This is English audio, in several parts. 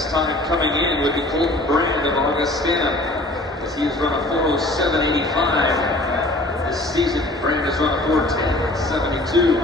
Fastest time coming in would be Colton Brand of Augustana, as he has run a 4:07.85. This season, Brand has run a 4:10.72.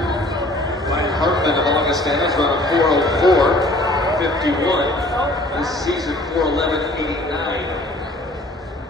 Ryan Hartman of Augustana has run a 4:04.51. This season, 4:11.89.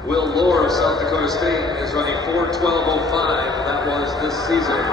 Will Lohr of South Dakota State is running 4:12.05. That was this season.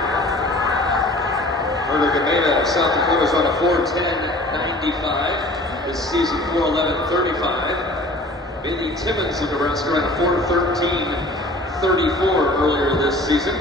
Murder Gameda of South Dakota has run a 4:10.95. This season, 4:11.35. Bailey Timmons of Nebraska ran a 4:13.34 earlier this season.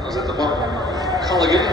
I was at the Mark Colligan.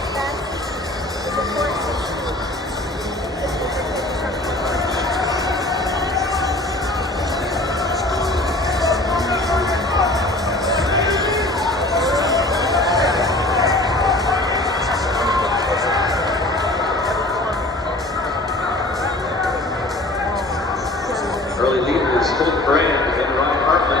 Early leaders, Colton Brand and Ryan Hartman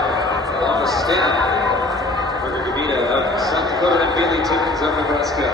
on the stand. Murder Gameda of South Dakota and Bailey Timmons of Nebraska.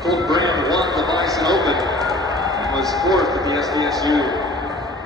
Colton Brand won the Bison Open and was fourth at the SDSU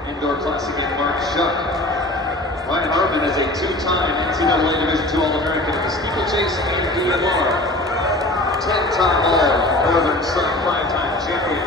Indoor Classic in Mark Shuck. Ryan Hartman is a two-time NCAA Division II All-American in the steeplechase and DMR. 10-time All-Northern Sun, 5-time champion.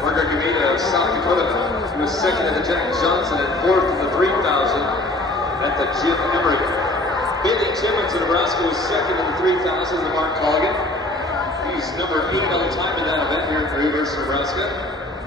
Murder Gameda of South Dakota, who was second at the Jack Johnson and fourth in the 3,000 at the Jim Emery. Bailey Timmons of Nebraska was second in the 3,000 at the Mark Colligan. He's number 8 all time in that event here in Rivers, Nebraska.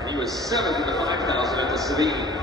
And he was seventh in the 5,000 at the Sabine.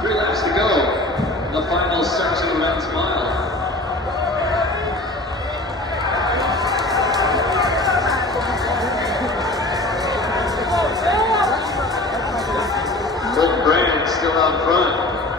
3 laps to go in the final section of the men's mile. Colton Brand still out front.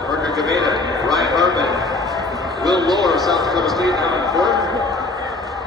Murder Gameda, Ryan Hartman, Will Lohr of South Dakota State now in fourth.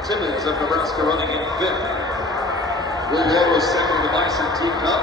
Timmons of Nebraska running in fifth. Will Lohr was second in the Bison Team Cup.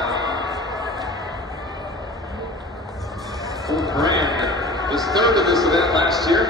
Colton Brand was third in this event last year.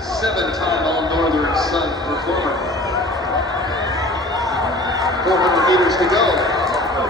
7-time All-Northern Sun performer. 400 meters to go.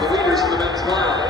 The leaders in the men's mile.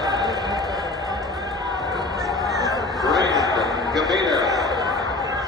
Gameda,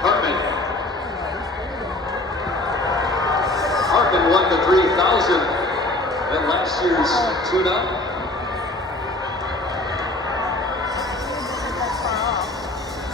Hartman. Hartman won the 3,000 at last year's tune-up.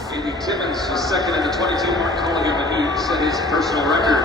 Bailey Timmons was second in the 22 Mark Colligan when he set his personal record.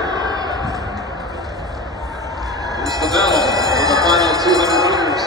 Here's the bell for the final 200 meters.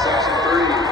Section 3.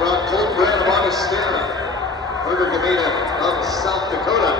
Colton Brand of Augustana, Murder Gameda of South Dakota.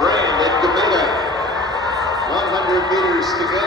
Brand and Gameda, 100 meters to go.